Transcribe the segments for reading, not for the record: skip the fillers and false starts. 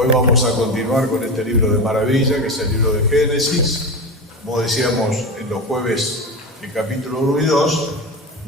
Hoy vamos a continuar con este libro de maravilla, que es el libro de Génesis. Como decíamos en los jueves, el capítulo 1 y 2,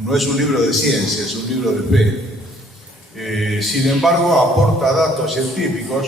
no es un libro de ciencia, es un libro de fe. Sin embargo, aporta datos científicos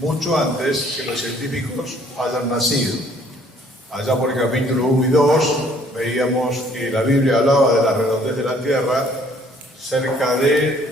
mucho antes que los científicos hayan nacido. Allá por el capítulo 1 y 2 veíamos que la Biblia hablaba de la redondez de la Tierra cerca de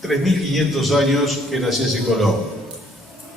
3.500 años que naciese Colón.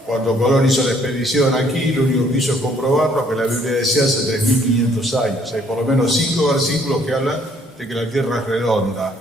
Cuando Colón hizo la expedición aquí, lo único que hizo es comprobar lo que la Biblia decía hace 3.500 años. Hay por lo menos 5 versículos que hablan de que la Tierra es redonda,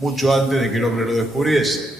mucho antes de que el hombre lo descubriese.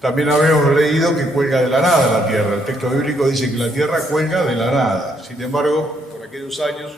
También habíamos leído que cuelga de la nada la Tierra. El texto bíblico dice que la Tierra cuelga de la nada. Sin embargo, por aquellos años,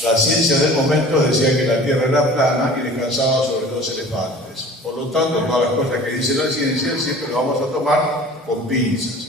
la ciencia del momento decía que la Tierra era plana y descansaba sobre 2 elefantes. Por lo tanto, todas las cosas que dice la ciencia siempre lo vamos a tomar con pinzas.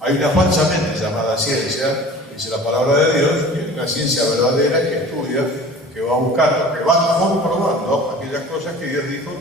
Hay una falsa mente llamada ciencia, dice la palabra de Dios, que es una ciencia verdadera que estudia, que va buscando, que va comprobando aquellas cosas que Dios dijo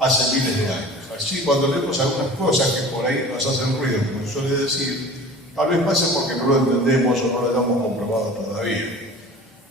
hace miles de años. Así, cuando leemos algunas cosas que por ahí nos hacen ruido, como suele decir, tal vez pase porque no lo entendemos o no lo hayamos comprobado todavía.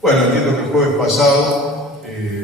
Bueno, entiendo que el jueves pasado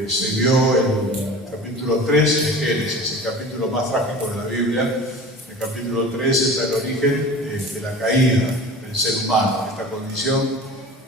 se vio el capítulo 3 de Génesis, el capítulo más trágico de la Biblia. El capítulo 3 es el origen de la caída del ser humano, esta condición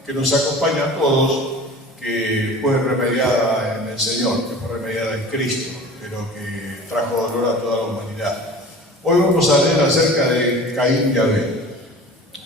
que nos acompaña a todos, que fue remediada en el Señor, que fue remediada en Cristo, pero que trajo dolor a toda la humanidad. Hoy vamos a leer acerca de Caín y Abel,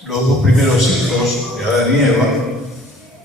los dos primeros hijos de Adán y Eva,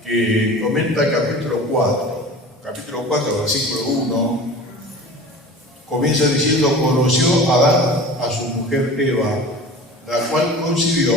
que comenta el capítulo 4. Capítulo 4, versículo 1, comienza diciendo: conoció Adán a su mujer Eva, la cual concibió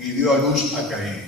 y dio a luz a Caín.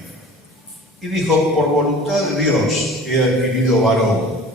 Y dijo: por voluntad de Dios he adquirido varón.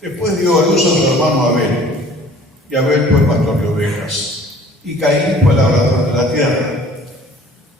Después dio a luz a su hermano Abel, y Abel fue pastor de ovejas, y Caín fue labrador de la tierra.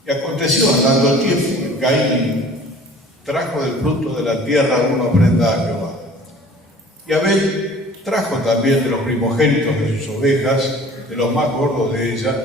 Y aconteció, andando el tiempo, que Caín trajo del fruto de la tierra una ofrenda a Jehová. Y Abel trajo también de los primogénitos de sus ovejas, de los más gordos de ellas,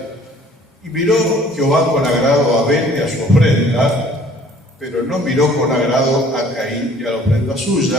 y miró Jehová con agrado a Abel y a su ofrenda, pero no miró con agrado a Caín y a la ofrenda suya,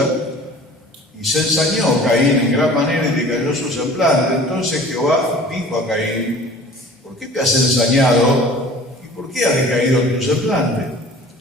y se ensañó Caín en gran manera y decayó su semblante. Entonces Jehová dijo a Caín: ¿por qué te has ensañado? ¿Y por qué has decaído tu semblante?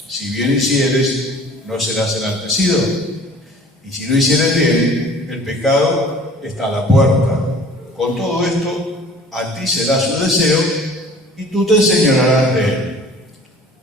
Si bien hicieres, no serás enaltecido. Y si no hicieres bien, el pecado está a la puerta. Con todo esto, a ti será su deseo, y tú te enseñorearás de él.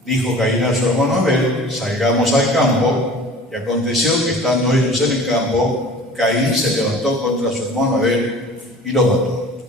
Dijo Caín a su hermano Abel: salgamos al campo. Y aconteció que estando ellos en el campo, Caín se levantó contra su hermano Abel y lo mató.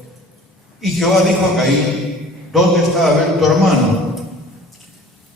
Y Jehová dijo a Caín: ¿dónde está Abel tu hermano?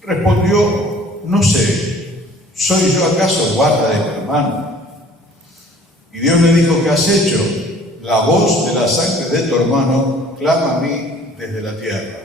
Respondió: no sé, ¿soy yo acaso guarda de mi hermano? Y Dios le dijo: ¿qué has hecho? La voz de la sangre de tu hermano clama a mí desde la tierra.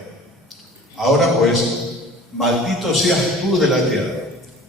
Ahora pues, maldito seas tú de la tierra,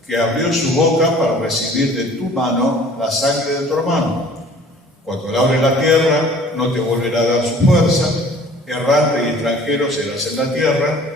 que abrió su boca para recibir de tu mano la sangre de tu hermano. Cuando labre la tierra, no te volverá a dar su fuerza, errante y extranjero serás en la tierra.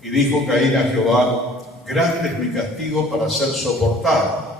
Y dijo Caín a Jehová: grande es mi castigo para ser soportado.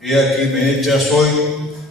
He aquí me echas hoy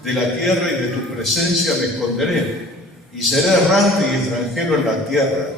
de la tierra, y de tu presencia me esconderé, y seré errante y extranjero en la tierra,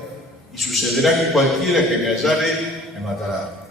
y sucederá que cualquiera que me hallare me matará.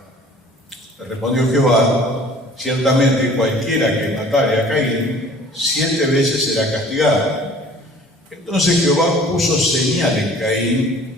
Le respondió Jehová: ciertamente cualquiera que matare a Caín 7 veces será castigado. Entonces Jehová puso señal en Caín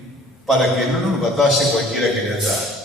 para que no nos matase cualquiera que le hallara.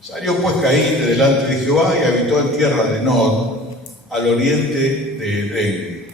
Salió pues Caín de delante de Jehová y habitó en tierra de Nod, al oriente de Edén.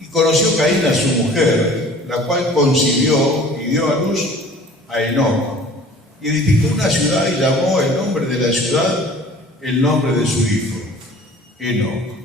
Y conoció Caín a su mujer, la cual concibió y dio a luz a Enoc. Y edificó una ciudad y llamó el nombre de la ciudad el nombre de su hijo, Enoc.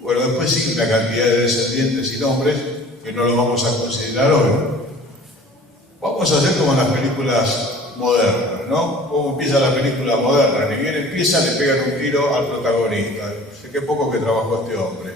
Bueno, después sigue una cantidad de descendientes y nombres que no lo vamos a considerar hoy. Vamos a hacer como en las películas moderna, ¿no? ¿Cómo empieza la película moderna? Ni bien empieza, le pegan un tiro al protagonista. Sé qué poco que trabajó este hombre.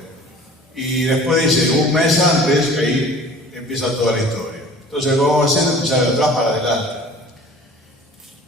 Y después dice, un mes antes, que ahí empieza toda la historia. Entonces lo que vamos a hacer es empezar de atrás para adelante.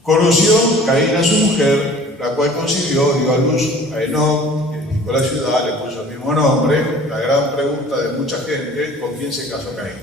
Conoció Caín a su mujer, la cual concibió, dio a luz a Enoc, edificó la ciudad, le puso el mismo nombre. La gran pregunta de mucha gente, ¿con quién se casó Caín?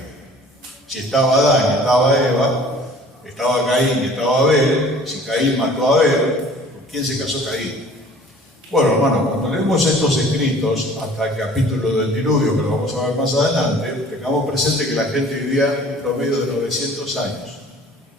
Si estaba Adán y estaba Eva, estaba Caín y estaba Abel. Si Caín mató a Abel, ¿con quién se casó Caín? Bueno, hermano, cuando leemos estos escritos, hasta el capítulo del diluvio, que lo vamos a ver más adelante, tengamos presente que la gente vivía un promedio de 900 años,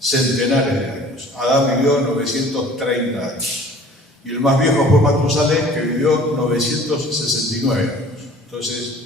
centenares de años. Adán vivió 930 años. Y el más viejo fue Matusalén, que vivió 969 años. Entonces,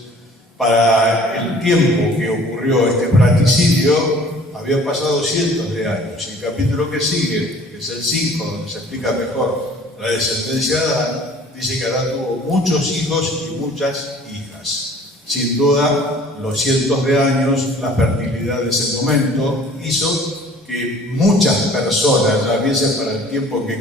para el tiempo que ocurrió este fratricidio, habían pasado cientos de años. Y el capítulo que sigue, que es el 5, donde se explica mejor la descendencia de Adán, dice que Adán tuvo muchos hijos y muchas hijas. Sin duda, los cientos de años, la fertilidad de ese momento, hizo que muchas personas, ya viesen para el tiempo que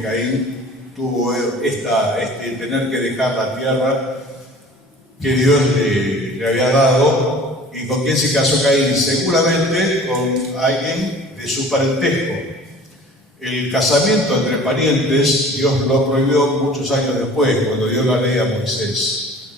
Caín tuvo tener que dejar la tierra que Dios le había dado. ¿Y con quién se casó Caín? Seguramente con alguien de su parentesco. El casamiento entre parientes, Dios lo prohibió muchos años después, cuando dio la ley a Moisés.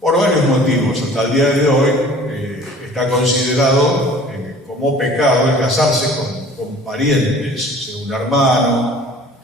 Por varios motivos, hasta el día de hoy está considerado como pecado el casarse con parientes, un hermano.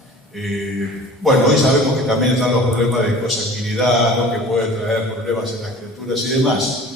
Bueno, hoy sabemos que también están los problemas de consanguinidad, ¿no?, que pueden traer problemas en las criaturas y demás.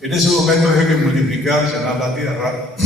En ese momento había que multiplicar, llenar la tierra.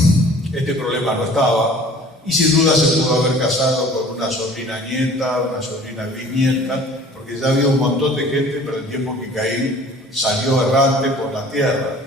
Este problema no estaba. Y sin duda se pudo haber casado con una sobrina nieta, una sobrina bisnieta, porque ya había un montón de gente para el tiempo que Caín salió errante por la tierra.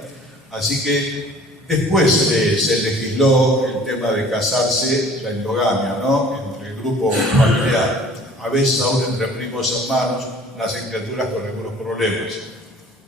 Así que después se legisló el tema de casarse, la endogamia, ¿no?, entre el grupo familiar. A veces aún entre primos hermanos nacen criaturas con algunos problemas.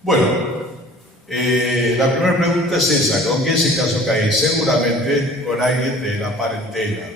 Bueno, la primera pregunta es esa: ¿con quién se casó Caín? Seguramente con alguien de la parentela.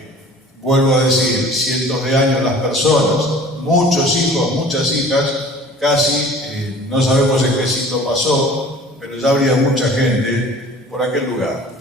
Vuelvo a decir, cientos de años las personas, muchos hijos, muchas hijas, casi no sabemos en qué siglo pasó, pero ya habría mucha gente por aquel lugar.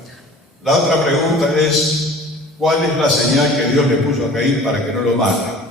La otra pregunta es, ¿cuál es la señal que Dios le puso a Caín para que no lo mate?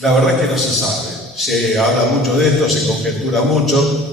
La verdad es que no se sabe. Se habla mucho de esto, se conjetura mucho.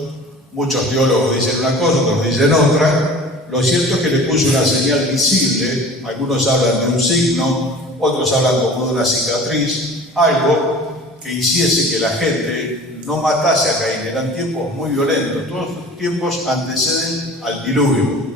Muchos teólogos dicen una cosa, otros dicen otra. Lo cierto es que le puso una señal visible. Algunos hablan de un signo, otros hablan como de una cicatriz, algo que hiciese que la gente no matase a Caín. Eran tiempos muy violentos. Todos los tiempos anteceden al diluvio.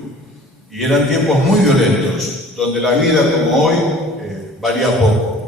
Y eran tiempos muy violentos, donde la vida como hoy valía poco.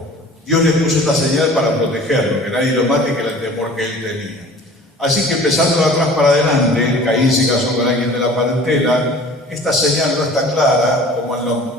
Dios le puso esta señal para protegerlo, que nadie lo mate, que era el temor que él tenía. Así que empezando de atrás para adelante, Caín se casó con alguien de la parentela. Esta señal no está clara,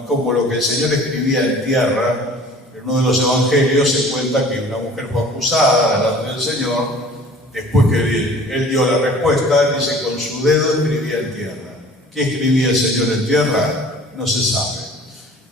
como lo que el Señor escribía en tierra. En uno de los evangelios se cuenta que una mujer fue acusada delante del Señor. Después que él dio la respuesta, dice, con su dedo escribía en tierra. ¿Qué escribía el Señor en tierra? No se sabe.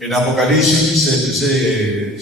En Apocalipsis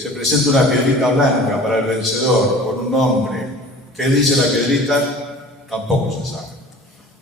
se presenta una piedrita blanca para el vencedor, con un nombre. ¿Qué dice la piedrita? Tampoco se sabe.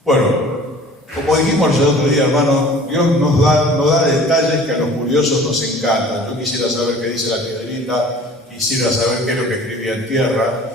Bueno, como dijimos el otro día, hermano, Dios nos da detalles que a los curiosos nos encantan. Yo quisiera saber qué dice la piedrita, quisiera saber qué es lo que escribía en tierra.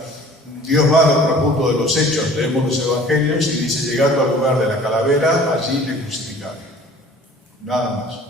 Dios va a lo profundo de los hechos. Leemos los evangelios y dice, llegando al lugar de la calavera, allí le crucificaron. Nada más.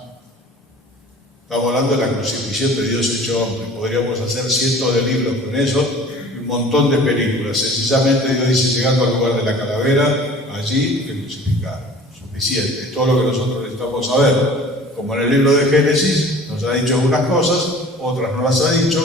Estamos hablando de la crucifixión de Dios hecho hombre. Podríamos hacer cientos de libros con eso, un montón de películas. Sencillamente Dios dice, llegando al lugar de la calavera, allí le crucificaron. Suficiente. Es todo lo que nosotros necesitamos saber. Como en el libro de Génesis, nos ha dicho algunas cosas, otras no las ha dicho.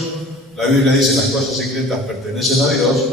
La Biblia dice las cosas secretas pertenecen a Dios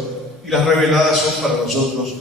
y las reveladas son para nosotros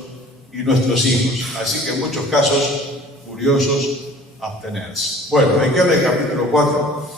y nuestros hijos. Así que en muchos casos curiosos, abstenerse. Bueno, ¿de qué habla el capítulo 4?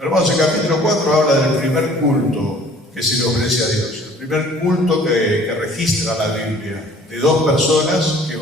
Hermanos, el capítulo 4 habla del primer culto que se le ofrece a Dios. El primer culto que registra la Biblia, de dos personas que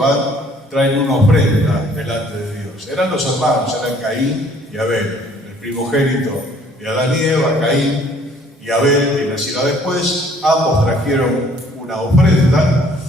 traen una ofrenda delante de Dios. Eran los hermanos, eran Caín y Abel, el primogénito de Adán y Eva, Caín y Abel, que naciera después. Ambos trajeron una ofrenda.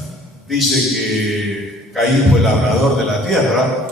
Dice que Caín fue labrador de la tierra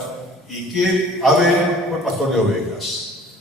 y que Abel fue pastor de ovejas.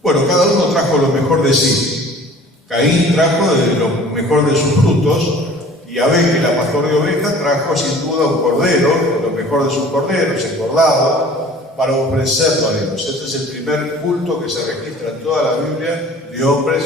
Bueno, cada uno trajo lo mejor de sí. Caín trajo de lo mejor de sus frutos y Abel, que era pastor de ovejas, trajo sin duda un cordero, lo mejor de sus corderos, engordado, para ofrecerlo a Dios. Este es el primer culto que se registra en toda la Biblia de hombres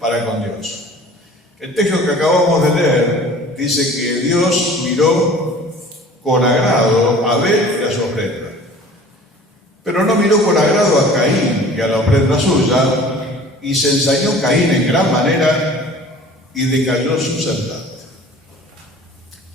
para con Dios. El texto que acabamos de leer dice que Dios miró con agrado a Abel y a su ofrenda, pero no miró con agrado a Caín y a la ofrenda suya, y se ensañó Caín en gran manera y decayó su semblante.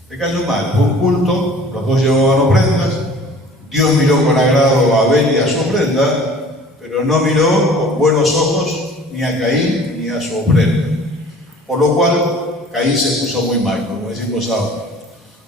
Decayó mal, fue un culto, los dos llevaban ofrendas, Dios miró con agrado a Abel y a su ofrenda, pero no miró con buenos ojos ni a Caín ni a su ofrenda. Por lo cual, Caín se puso muy mal, como decimos ahora.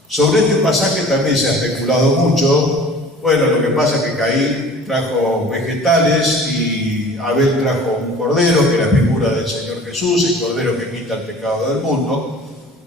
Sobre este pasaje también se ha especulado mucho. Bueno, lo que pasa es que Caín trajo vegetales y Abel trajo un cordero, que era figura del Señor Jesús, el cordero que quita el pecado del mundo.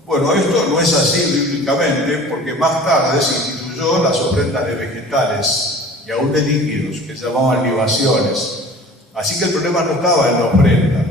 Bueno, esto no es así bíblicamente, porque más tarde se instituyó las ofrendas de vegetales y aún de líquidos, que se llamaban libaciones. Así que el problema no estaba en la ofrenda,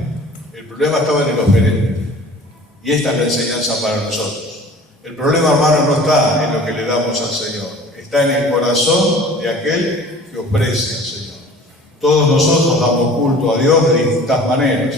el problema estaba en el oferente. Y esta es la enseñanza para nosotros. El problema, hermano, no está en lo que le damos al Señor, está en el corazón de aquel que ofrece al Señor. Todos nosotros damos culto a Dios de distintas maneras.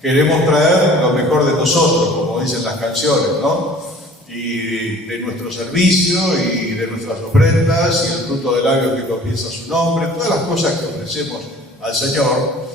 Queremos traer lo mejor de nosotros, como dicen las canciones, ¿no? Y de nuestro servicio y de nuestras ofrendas y el fruto de labios que confiesa su nombre, todas las cosas que ofrecemos al Señor.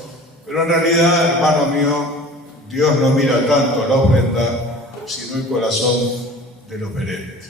Pero en realidad, hermano mío, Dios no mira tanto la ofrenda, sino el corazón del oferente.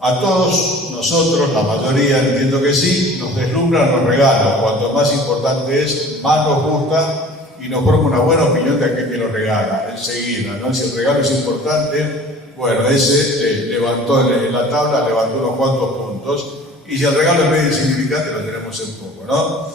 A todos nosotros, la mayoría, entiendo que sí, nos deslumbran los regalos. Cuanto más importante es, más nos gusta y nos forma una buena opinión de aquel que lo regala, enseguida, ¿no? Si el regalo es importante, bueno, ese levantó en la tabla, levantó unos cuantos puntos, y si el regalo es medio insignificante, lo tenemos en poco, ¿no?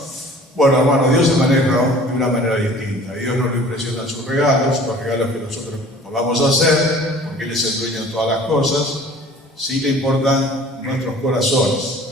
Bueno, hermano, Dios se maneja de una manera distinta. Dios no lo impresiona en sus regalos, los regalos que nosotros vamos a hacer, porque Él es el dueño de todas las cosas, sí le importan nuestros corazones.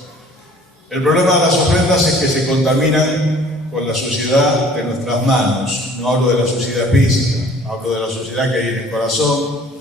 El problema de las ofrendas es que se contaminan con la suciedad de nuestras manos. No hablo de la suciedad física, hablo de la suciedad que hay en el corazón.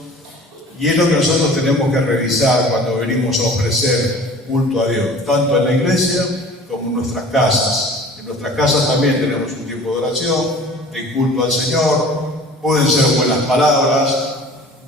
Y es lo que nosotros tenemos que revisar cuando venimos a ofrecer culto a Dios, tanto en la iglesia como en nuestras casas. En nuestras casas también tenemos un tiempo de oración, de culto al Señor. Pueden ser buenas palabras,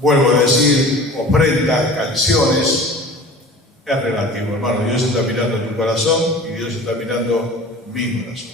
vuelvo a decir, ofrendas, canciones. Es relativo, hermano. Dios está mirando tu corazón y Dios está mirando mi corazón.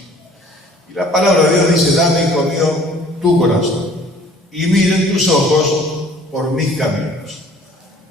Y la palabra de Dios dice: dame, hijo mío, tu corazón y miren tus ojos por mis caminos.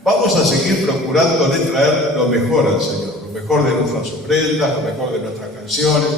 Vamos a seguir procurándole traer lo mejor al Señor, lo mejor de nuestras ofrendas, lo mejor de nuestras canciones,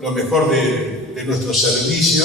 lo mejor de nuestro servicio.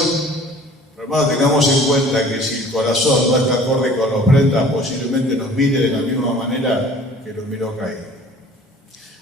Pero, hermano, tengamos en cuenta que si el corazón no está acorde con la ofrenda, posiblemente nos mire de la misma manera que nos miró Caín.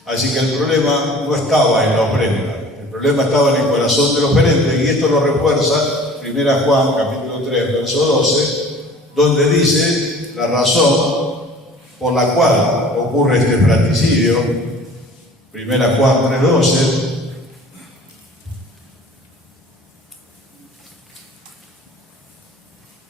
Así que el problema no estaba en la ofrenda, el problema estaba en el corazón del oferente, y esto lo refuerza 1 Juan capítulo 3, verso 12, donde dice la razón por la cual ocurre este fratricidio. 1 Juan 3, 12.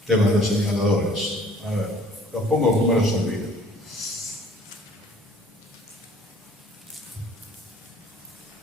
Tema de los señaladores. A ver, los pongo como los olvido.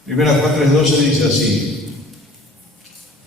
Primera Juan 3:12 dice así: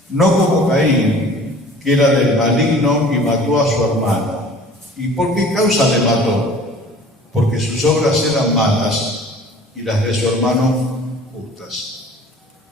no como Caín, que era del maligno y mató a su hermano. ¿Y por qué causa le mató? Porque sus obras eran malas y las de su hermano justas.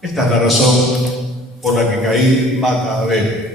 Esta es la razón por la que Caín mata a Abel.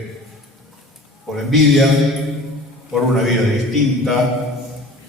Por envidia, por una vida distinta.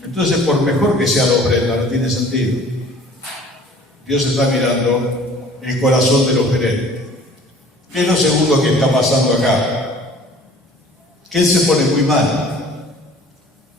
Entonces, por mejor que sea la ofrenda, no tiene sentido. Dios está mirando el corazón del oferente. ¿Qué es lo segundo que está pasando acá? Que él se pone muy mal.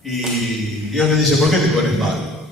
Y Dios le dice: ¿por qué te pones mal?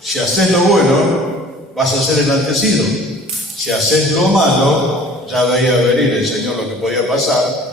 Si haces lo bueno, vas a ser enaltecido. Si haces lo malo, ya veía venir el Señor lo que podía pasar.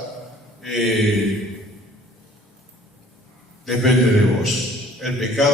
Depende de vos. El pecado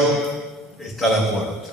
está a la puerta.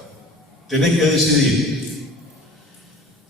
Tenés que decidir.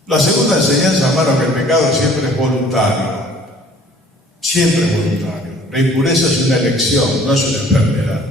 La segunda enseñanza, hermano, que el pecado siempre es voluntario. Siempre es voluntario. La impureza es una elección, no es una enfermedad.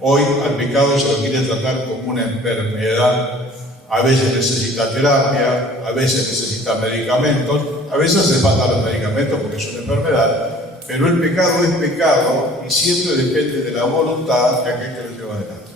Hoy al pecado se lo quiere tratar como una enfermedad. A veces necesita terapia, a veces necesita medicamentos, a veces hace falta los medicamentos porque es una enfermedad. Pero el pecado es pecado y siempre depende de la voluntad de aquel que lo lleva adelante.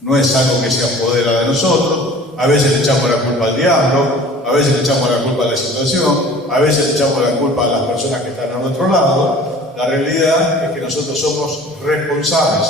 No es algo que se apodera de nosotros. A veces le echamos la culpa al diablo, a veces le echamos la culpa a la situación, a veces le echamos la culpa a las personas que están a nuestro lado. La realidad es que nosotros somos responsables.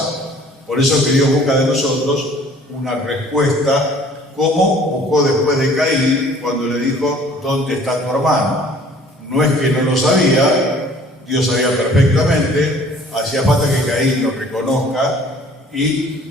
Por eso que Dios busca de nosotros una respuesta, como buscó después de Caín cuando le dijo: ¿dónde está tu hermano? No es que no lo sabía, Dios sabía perfectamente, hacía falta que Caín lo reconozca y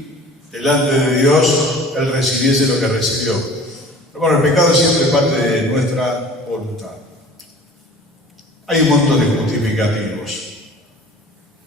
delante de Dios él recibiese lo que recibió. Pero bueno, el pecado siempre es parte de nuestra voluntad. Hay un montón de justificativos,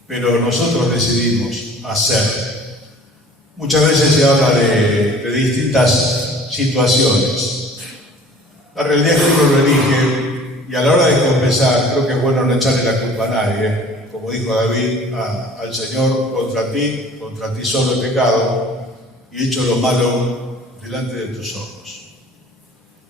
pero nosotros decidimos hacer. Muchas veces se habla de distintas situaciones. La realidad es que uno lo elige y a la hora de confesar, creo que es bueno no echarle la culpa a nadie. Como dijo David al Señor: contra ti solo he pecado y he hecho lo malo delante de tus ojos.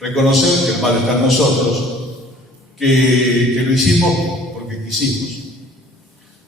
Reconocer que el mal está en nosotros, que lo hicimos porque quisimos.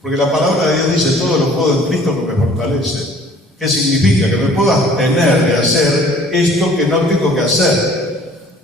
Porque la palabra de Dios dice: todo lo puedo en Cristo que me fortalece. ¿Qué significa? Que me puedo abstener de hacer esto que no tengo que hacer.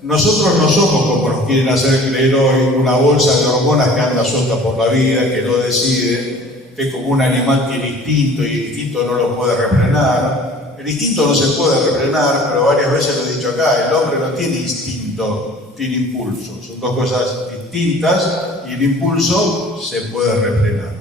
Nosotros no somos como nos quieren hacer creer hoy, una bolsa de hormonas que anda suelta por la vida, que no decide, que como un animal tiene instinto y el instinto no lo puede refrenar. El instinto no se puede refrenar, pero varias veces lo he dicho acá: el hombre no tiene instinto, tiene impulso. Son dos cosas distintas y el impulso se puede refrenar.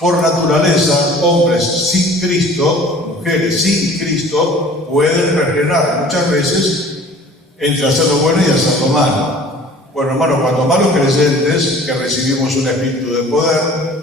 Por naturaleza, hombres sin Cristo, mujeres sin Cristo, pueden refrenar muchas veces entre hacer lo bueno y hacer lo malo. Bueno, hermanos, cuando malos creyentes, que recibimos un espíritu de poder,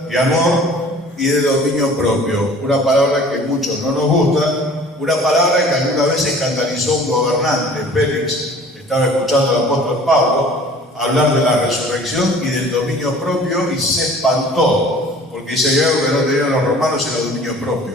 de amor y de dominio propio. Una palabra que a muchos no nos gusta, una palabra que alguna vez escandalizó un gobernante, Félix. Estaba escuchando al apóstol Pablo hablar de la resurrección y del dominio propio y se espantó. Porque dice que algo que no tenían los romanos era dominio propio.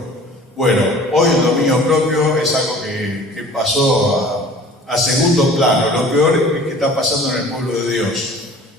Bueno, hoy el dominio propio es algo que pasó a segundo plano. Lo peor es que está pasando en el pueblo de Dios.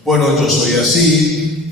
Bueno, yo soy así,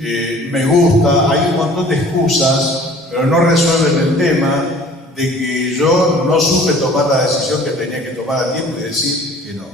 me gusta, hay un montón de excusas, pero no resuelven el tema de que yo no supe tomar la decisión que tenía que tomar a tiempo y decir que no.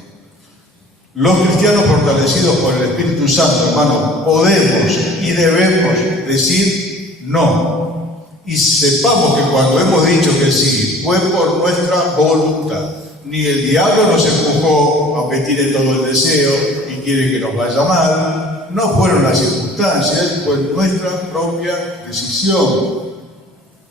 Los cristianos fortalecidos por el Espíritu Santo, hermano, podemos y debemos decir no. Y sepamos que cuando hemos dicho que sí, fue por nuestra voluntad. Ni el diablo nos empujó, aunque tiene todo el deseo y quiere que nos vaya mal. No fueron las circunstancias, fue nuestra propia decisión.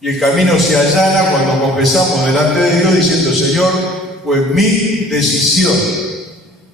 Y el camino se allana cuando confesamos delante de Dios diciendo: Señor, fue mi decisión.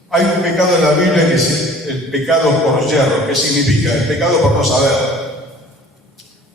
Hay un pecado en la Biblia que es el pecado por yerro. ¿Qué significa? El pecado por no saber.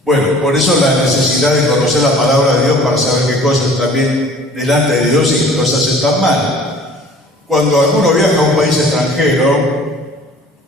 Bueno, por eso la necesidad de conocer la palabra de Dios para saber qué cosas están bien delante de Dios y qué cosas están mal. Cuando alguno viaja a un país extranjero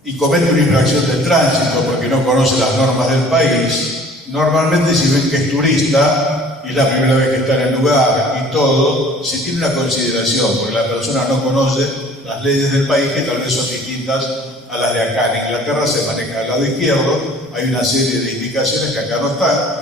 y comete una infracción de tránsito porque no conoce las normas del país, normalmente si ven que es turista y es la primera vez que está en el lugar y todo, se tiene una consideración porque la persona no conoce las leyes del país, que tal vez son distintas a las de acá. En Inglaterra se maneja al lado izquierdo, hay una serie de indicaciones que acá no están.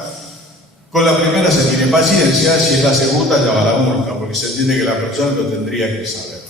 Con la primera se tiene paciencia, si es la segunda ya va la multa, porque se entiende que la persona lo tendría que saber.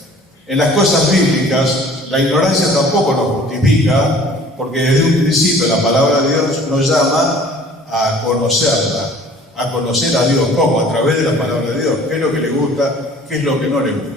En las cosas bíblicas, la ignorancia tampoco nos justifica, porque desde un principio la palabra de Dios nos llama a conocerla, a conocer a Dios. ¿Cómo? A través de la palabra de Dios. ¿Qué es lo que le gusta? ¿Qué es lo que no le gusta?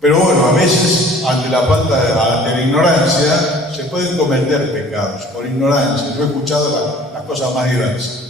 Pero bueno, a veces, ante la ignorancia, se pueden cometer pecados por ignorancia. Yo he escuchado las cosas más diversas.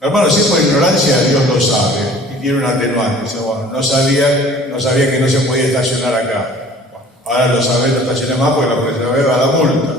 Hermano, si es por ignorancia, Dios lo sabe y tiene un atenuante. Dice, bueno, no sabía que no se podía estacionar acá. Bueno, ahora lo sabe, no estacioné más porque la próxima vez va a la multa.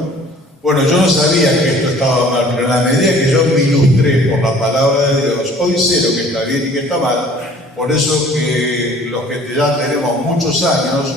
Bueno, yo no sabía que esto estaba mal, pero en la medida que yo me ilustré por la palabra de Dios, hoy sé lo que está bien y que está mal. Por eso que los que ya tenemos muchos años,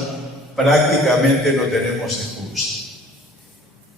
prácticamente no tenemos excusa.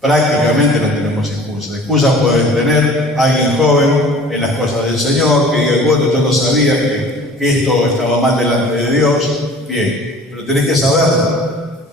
Prácticamente no tenemos excusa. Excusa puede tener alguien joven en las cosas del Señor, que diga, bueno, yo no sabía que esto estaba mal delante de Dios. Bien, pero tenés que saberlo.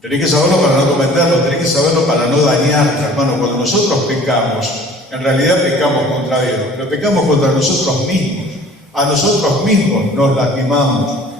Tenés que saberlo para no cometerlo, tenés que saberlo para no dañarte, hermano. Cuando nosotros pecamos, en realidad pecamos contra Dios, pero pecamos contra nosotros mismos. A nosotros mismos nos lastimamos.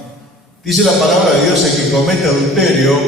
Dice la palabra de Dios: el que comete adulterio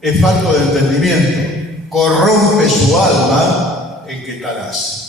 es falto de entendimiento, corrompe su alma el que tal hace.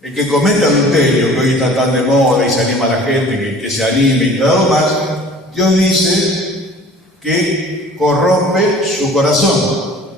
El que comete adulterio, que hoy está tan de moda y se anima a la gente que se anime y todo más, Dios dice que corrompe su corazón.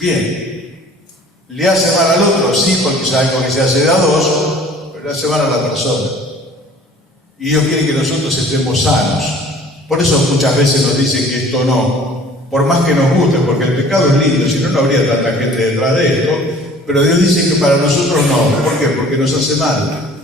Bien, le hace mal al otro, sí, porque es algo que se hace de a dos, pero le hace mal a la persona. Y Dios quiere que nosotros estemos sanos. Por eso muchas veces nos dicen que esto no, por más que nos guste, porque el pecado es lindo, si no, no habría tanta gente detrás de esto, pero Dios dice que para nosotros no. ¿Por qué? Porque nos hace mal.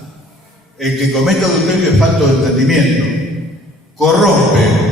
El que comete adulterio es falto de entendimiento, corrompe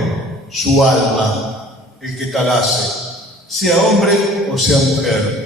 su alma el que tal hace, sea hombre o sea mujer.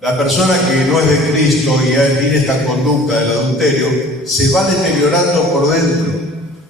La persona que no es de Cristo y tiene esta conducta del adulterio se va deteriorando por dentro.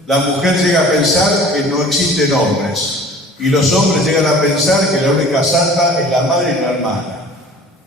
La mujer llega a pensar que no existen hombres y los hombres llegan a pensar que la única santa es la madre y la hermana.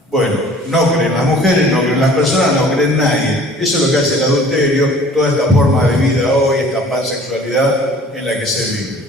Bueno, no creen las mujeres, no creen las personas, no creen nadie. Eso es lo que hace el adulterio, toda esta forma de vida hoy, esta pansexualidad en la que se vive.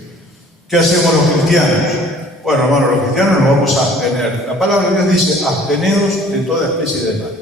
¿Qué hacemos los cristianos? Bueno, hermanos, los cristianos nos vamos a abstener. La palabra de Dios dice: absteneos de toda especie de mal.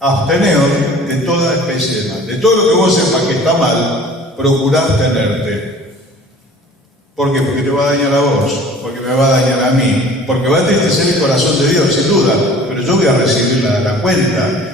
Absteneos de toda especie de mal. De todo lo que vos sepas que está mal, procurá abstenerte. ¿Por qué? Porque te va a dañar a vos, porque me va a dañar a mí, porque va a entristecer el corazón de Dios, sin duda, pero yo voy a recibir la cuenta.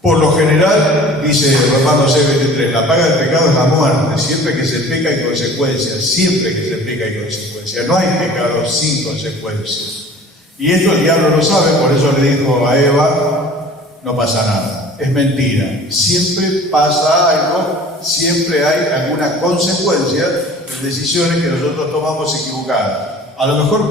Por lo general, dice Romanos 6:23, la paga del pecado es la muerte. Siempre que se peca hay consecuencias, siempre que se peca hay consecuencias. No hay pecado sin consecuencias. Y esto el diablo lo sabe, por eso le dijo a Eva: no pasa nada. Es mentira. Siempre pasa algo, siempre hay alguna consecuencia de decisiones que nosotros tomamos equivocadas. A lo mejor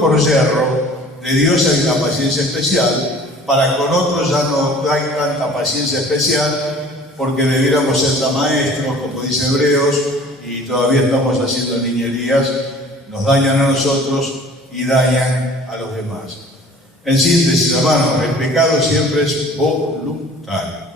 por yerro de Dios hay una paciencia especial. Para con otros ya no hay tanta paciencia especial, porque debiéramos ser tan maestros, como dice Hebreos, y todavía estamos haciendo niñerías, nos dañan a nosotros y dañan a los demás. En síntesis, hermano, el pecado siempre es voluntario.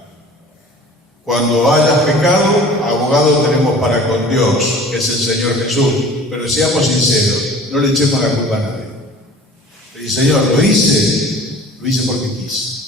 Cuando hayas pecado, abogado tenemos para con Dios, que es el Señor Jesús. Pero seamos sinceros, no le echemos la culpa a nadie. Le dice: Señor, lo hice porque quise.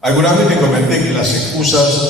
Alguna vez te comenté que las excusas,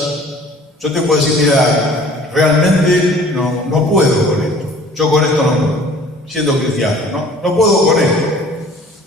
yo te puedo decir: mira, realmente no puedo con esto. Yo con esto no puedo, siendo cristiano, no puedo con esto.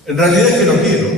En realidad es que no quiero.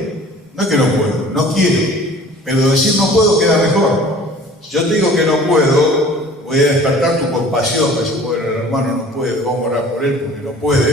No es que no puedo, no quiero. Pero decir no puedo queda mejor. Si yo te digo que no puedo, voy a despertar tu compasión. Pues si bueno, el hermano no puede, vamos a orar por él porque no puede.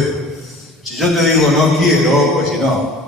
Si yo te digo no quiero, pues si no,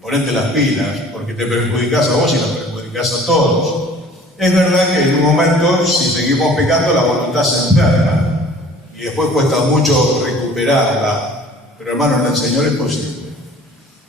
ponete las pilas, porque te perjudicas a vos y nos perjudicas a todos. Es verdad que en un momento, si seguimos pecando, la voluntad se enferma y después cuesta mucho recuperarla, pero hermanos, en el Señor es posible.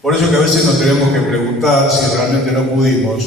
Por eso que a veces nos tenemos que preguntar si realmente no pudimos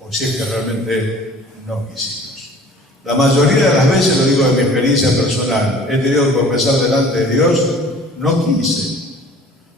o si es que realmente no quisimos. La mayoría de las veces, lo digo de mi experiencia personal, he tenido que confesar delante de Dios: no quise.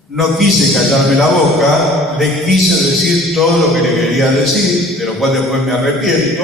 No quise callarme la boca, le quise decir todo lo que le quería decir, de lo cual después me arrepiento,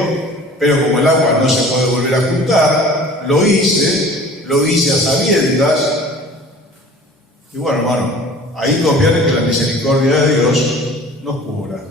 pero como el agua no se puede volver a juntar, lo hice a sabiendas. Y bueno, hermano, ahí confiar en que la misericordia de Dios nos cubra.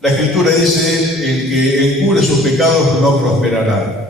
La Escritura dice: el que encubre sus pecados no prosperará.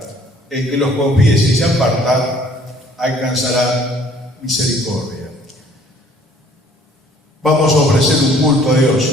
El que los confiese y se aparta alcanzará misericordia. Vamos a ofrecer un culto a Dios.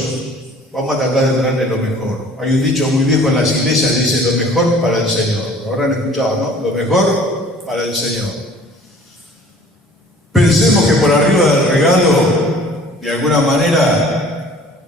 Vamos a tratar de traerle lo mejor. Hay un dicho muy viejo en las iglesias que dice: lo mejor para el Señor. Lo habrán escuchado, ¿no? Lo mejor para el Señor. Pensemos que por arriba del regalo, de alguna manera,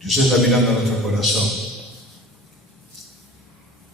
Dios está mirando a nuestro corazón.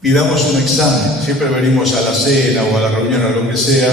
Pidamos un examen. Siempre venimos a la cena o a la reunión o lo que sea,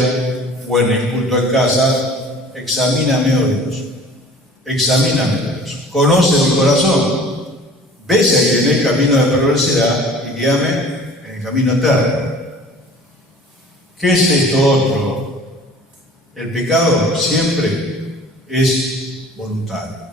o en el culto en casa. Examíname, oh Dios. Examíname, Dios. Conoce mi corazón. Ve si hay en el camino de perversidad y guíame en el camino eterno. ¿Qué es esto otro? El pecado siempre es voluntario.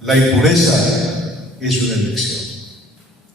La impureza es una elección.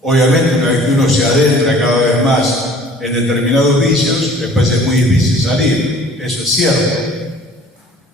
Obviamente, una vez que uno se adentra cada vez más en determinados vicios, después es muy difícil salir. Eso es cierto.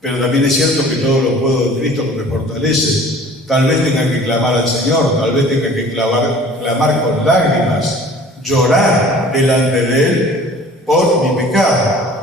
Pero también es cierto que todo lo puedo en Cristo que me fortalece. Tal vez tenga que clamar al Señor, tal vez tenga que clamar con lágrimas, llorar delante de Él por mi pecado.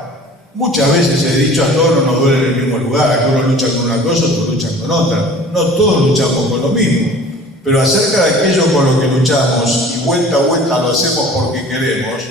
Muchas veces he dicho, a todos no nos duele en el mismo lugar, algunos luchan con una cosa, otros luchan con otra. No todos luchamos con lo mismo. Pero acerca de aquello con lo que luchamos y vuelta a vuelta lo hacemos porque queremos,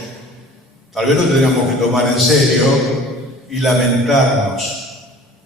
tal vez lo tendríamos que tomar en serio y lamentarnos.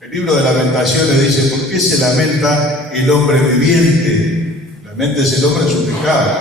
El libro de Lamentaciones dice, ¿por qué se lamenta el hombre viviente? Laméntese el hombre en su pecado.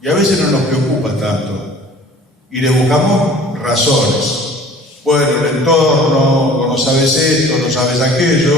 Y a veces no nos preocupa tanto y le buscamos razones. Bueno, el entorno, o no sabes esto, no sabes aquello.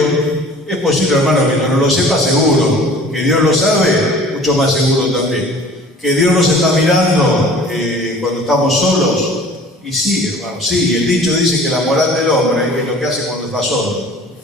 Es posible, hermano, que no lo sepa, seguro. Que Dios lo sabe, mucho más seguro también. Que Dios nos está mirando cuando estamos solos. Y sí, hermano, sí. El dicho dice que la moral del hombre es lo que hace cuando está solo.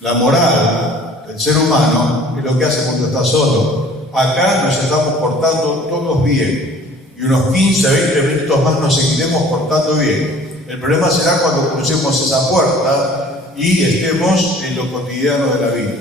La moral del ser humano es lo que hace cuando está solo. Acá nos estamos portando todos bien. Y unos 15, 20 minutos más nos seguiremos portando bien. El problema será cuando crucemos esa puerta y estemos en lo cotidiano de la vida.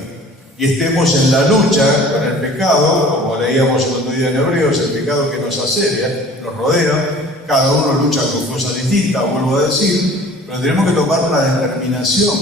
Y estemos en la lucha con el pecado, como leíamos el otro día en Hebreos, el pecado que nos asedia, nos rodea. Cada uno lucha con cosas distintas, vuelvo a decir, pero tenemos que tomar una determinación,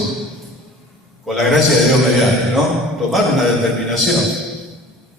con la gracia de Dios mediante, ¿no? Tomar una determinación,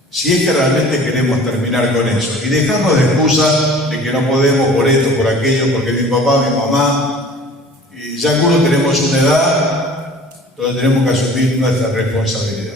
si es que realmente queremos terminar con eso, y dejarnos de excusa de que no podemos por esto, por aquello, porque mi papá, mi mamá, y ya algunos tenemos una edad, entonces tenemos que asumir nuestra responsabilidad.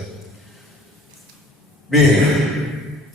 Bien,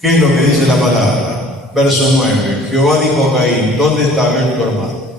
¿qué es lo que dice la palabra? Verso 9, Jehová dijo a Caín, ¿dónde está Abel tu hermano?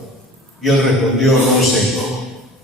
Y él respondió, no sé,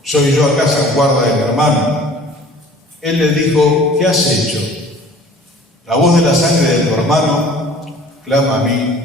¿soy yo acaso guarda de mi hermano? Él le dijo, ¿qué has hecho? La voz de la sangre de tu hermano clama a mí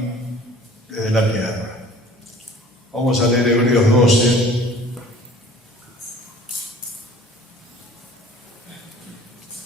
desde la tierra. Vamos a leer Hebreos 12.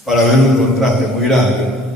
Para ver un contraste muy grande.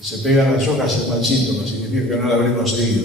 Se pegan las hojas el panchito, no significa que no la habremos seguido.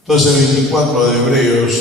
Entonces el 24 de Hebreos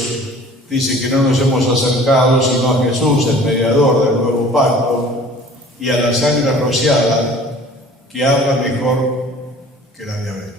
dice que no nos hemos acercado sino a Jesús, el mediador del nuevo pacto, y a la sangre rociada que habla mejor que la de Abel.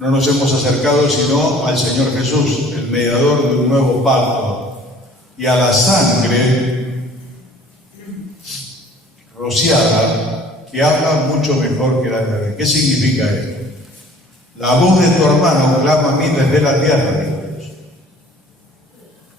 No nos hemos acercado sino al Señor Jesús, el mediador del nuevo pacto, y a la sangre rociada, que habla mucho mejor que la de Abel. ¿Qué significa esto? La voz de tu hermano clama a mí desde la tierra, Dios.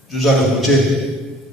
Yo ya lo escuché.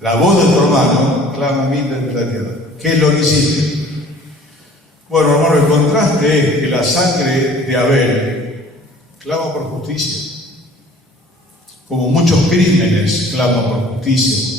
La voz de tu hermano clama a mí desde la tierra. ¿Qué es lo que hiciste? Bueno, hermano, el contraste es que la sangre de Abel clama por justicia. Como muchos crímenes claman por justicia.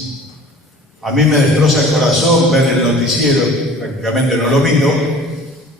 A mí me destroza el corazón ver el noticiero, prácticamente no lo miro,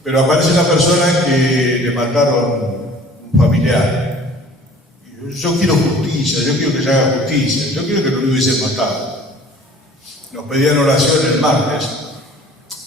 pero aparece una persona que le mataron un familiar. Yo quiero justicia, yo quiero que se haga justicia, yo quiero que no lo hubiesen matado. Nos pedían oración el martes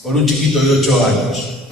por un chiquito de 8 años.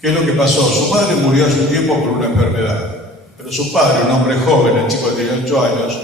¿Qué es lo que pasó? Su padre murió a su tiempo por una enfermedad, pero su padre, un hombre joven, el chico de 8 años,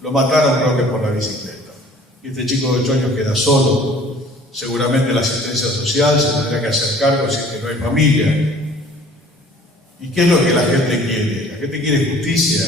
lo mataron creo que por la bicicleta. Y este chico de 8 años queda solo. Seguramente la asistencia social se tendrá que hacer cargo si es que no hay familia. ¿Y qué es lo que la gente quiere? La gente quiere justicia.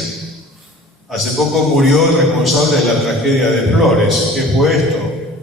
Hace poco murió el responsable de la tragedia de Flores. ¿Qué fue esto?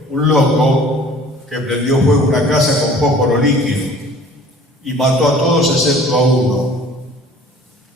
Un loco que prendió fuego una casa con fósforo líquido y mató a todos excepto a uno,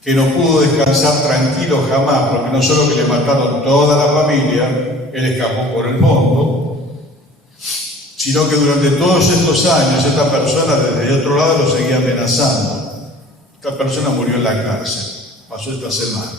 que no pudo descansar tranquilo jamás, porque no solo que le mataron toda la familia, él escapó por el fondo, sino que durante todos estos años esta persona desde el otro lado lo seguía amenazando. Esta persona murió en la cárcel, pasó esta semana.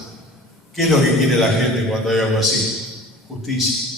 ¿Qué es lo que quiere la gente cuando hay algo así? Justicia.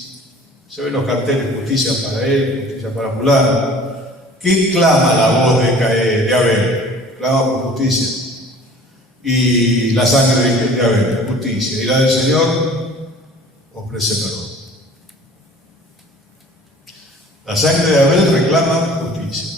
Se ven los carteles, justicia para él, justicia para fulano. ¿Qué clama la voz de Abel? Clama por justicia. Y la sangre de Abel, justicia. Y la del Señor ofrece perdón. La sangre de Abel reclama justicia.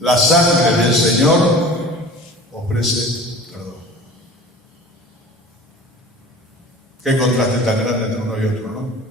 La sangre del Señor ofrece perdón. Qué contraste tan grande entre uno y otro, ¿no?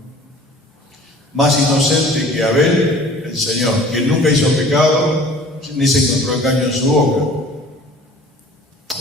Más inocente que Abel, el Señor, quien nunca hizo pecado, ni se encontró engaño en su boca.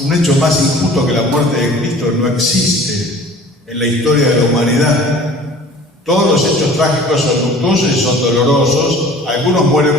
Un hecho más injusto que la muerte de Cristo no existe en la historia de la humanidad. Todos los hechos trágicos son luctuosos y son dolorosos. Algunos mueren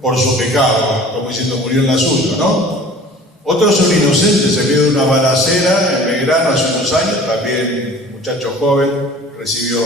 por su pecado, como diciendo murió en la suya, ¿no? Otros son inocentes, se vio de una balacera en Belgrano hace unos años, también un muchacho joven recibió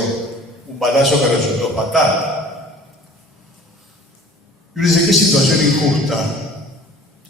un balazo que resultó fatal. Y uno dice, ¿qué situación injusta?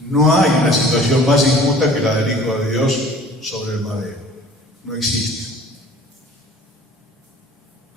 No hay una situación más injusta que la del Hijo de Dios sobre el madero. No existe.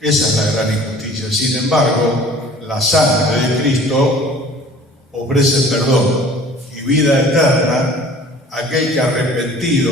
Esa es la gran injusticia. Sin embargo, la sangre de Cristo ofrece perdón y vida eterna a aquel que arrepentido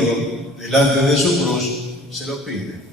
delante de su cruz se lo pide.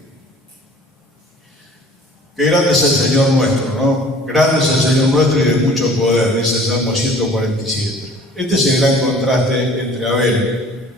Qué grande es el Señor nuestro, ¿no? Grande es el Señor nuestro y de mucho poder, dice el Salmo 147. Este es el gran contraste entre Abel,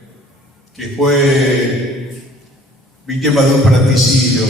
que fue víctima de un fratricidio.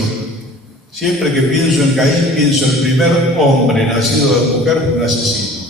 Siempre que pienso en Caín, pienso en el primer hombre nacido de mujer, un asesino.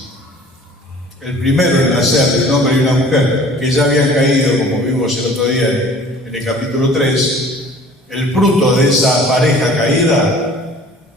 El primero en nacer de un hombre y una mujer, que ya habían caído, como vimos el otro día en el capítulo 3, el fruto de esa pareja caída,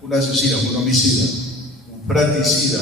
un asesino, un homicida, un fratricida,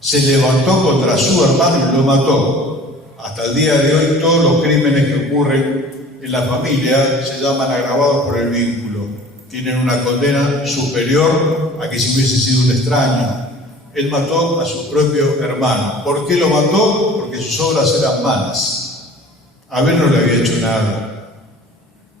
se levantó contra su hermano y lo mató. Hasta el día de hoy todos los crímenes que ocurren en la familia se llaman agravados por el vínculo. Tienen una condena superior a que si hubiese sido un extraño. Él mató a su propio hermano. ¿Por qué lo mató? Porque sus obras eran malas. Abel no le había hecho nada.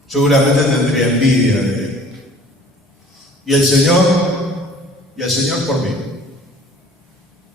Seguramente tendría envidia de él. Y el Señor por mí.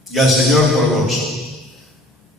Y al Señor por vos.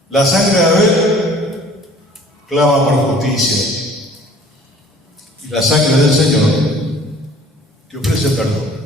La sangre de Abel clama por justicia. Y la sangre del Señor te ofrece perdón.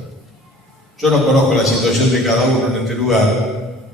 Yo no conozco la situación de cada uno en este lugar.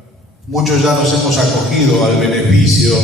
Muchos ya nos hemos acogido al beneficio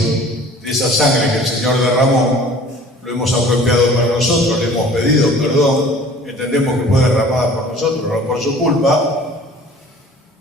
de esa sangre que el Señor derramó. Lo hemos apropiado para nosotros, le hemos pedido perdón. Entendemos que fue derramada por nosotros, no por su culpa.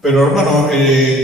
Pero hermano,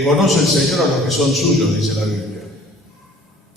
conoce el Señor a los que son suyos, dice la Biblia.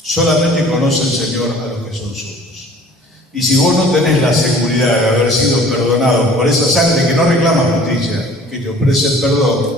Solamente conoce el Señor a los que son suyos. Y si vos no tenés la seguridad de haber sido perdonado por esa sangre que no reclama justicia, que te ofrece el perdón,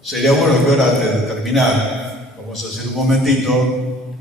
sería bueno que ahora antes de terminar, vamos a hacer un momentito,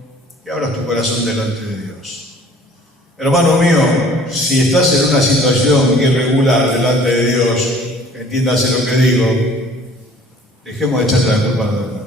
que abras tu corazón delante de Dios. Hermano mío, si estás en una situación irregular delante de Dios, entiéndase lo que digo, dejemos de echarle la culpa a los demás.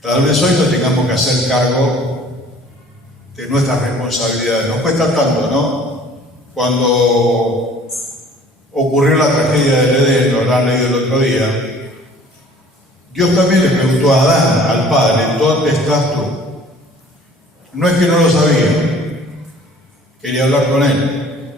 Tal vez hoy nos tengamos que hacer cargo de nuestras responsabilidades. Nos cuesta tanto, ¿no? Cuando ocurrió la tragedia del Edén, lo han leído el otro día, Dios también le preguntó a Adán, al Padre, ¿dónde estás tú? No es que no lo sabía, quería hablar con él.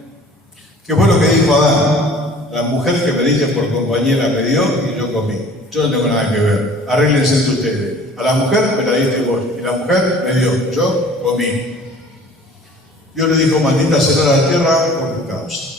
¿Qué fue lo que dijo Adán? La mujer que me diste por compañera me dio y yo comí. Yo no tengo nada que ver. Arréglense entre ustedes. A la mujer me la diste vos y la mujer me dio. Yo comí. Dios le dijo, maldita será la tierra por tu causa.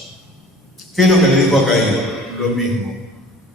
¿Qué es lo que le dijo a Caín? Lo mismo.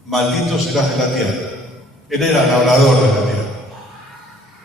Maldito serás de la tierra. Él era labrador de la tierra.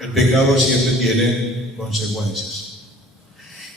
El pecado siempre tiene consecuencias.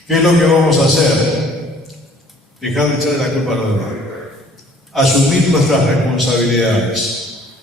¿Qué es lo que vamos a hacer? Dejar de echarle la culpa a los demás. Asumir nuestras responsabilidades.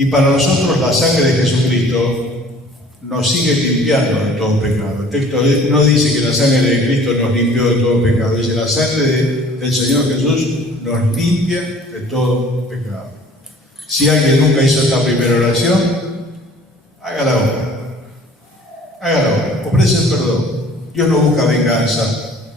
Y para nosotros la sangre de Jesucristo nos sigue limpiando de todo pecado. El texto no dice que la sangre de Cristo nos limpió de todo pecado, dice la sangre del Señor Jesús nos limpia de todo pecado. Si alguien nunca hizo esta primera oración, hágala ahora. Hágala ahora. Ofrece el perdón. Dios no busca venganza.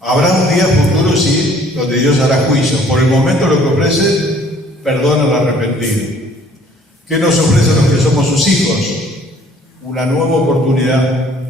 Habrá un día futuro, sí, donde Dios hará juicio. Por el momento lo que ofrece, perdón al arrepentido. ¿Qué nos ofrecen los que somos sus hijos? Una nueva oportunidad,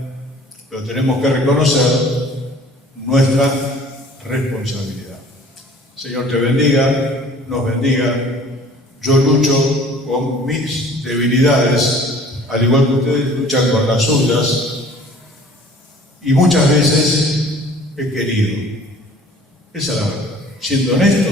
pero tenemos que reconocer nuestra responsabilidad. Señor te bendiga, nos bendiga. Yo lucho con mis debilidades, al igual que ustedes luchan con las suyas, y muchas veces he querido. Esa es la verdad. Siendo honesto,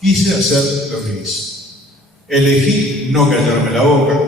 quise hacer lo que hice. Elegí no callarme la boca,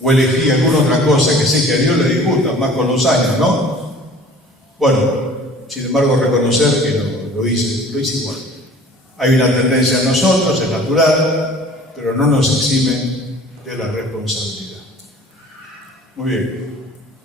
o elegí alguna otra cosa que sé que a Dios le disgusta, más con los años, ¿no? Bueno, sin embargo, reconocer que lo hice igual. Hay una tendencia en nosotros, es natural, pero no nos exime de la responsabilidad. Muy bien,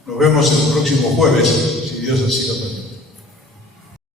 nos vemos el próximo jueves, si Dios así lo permite.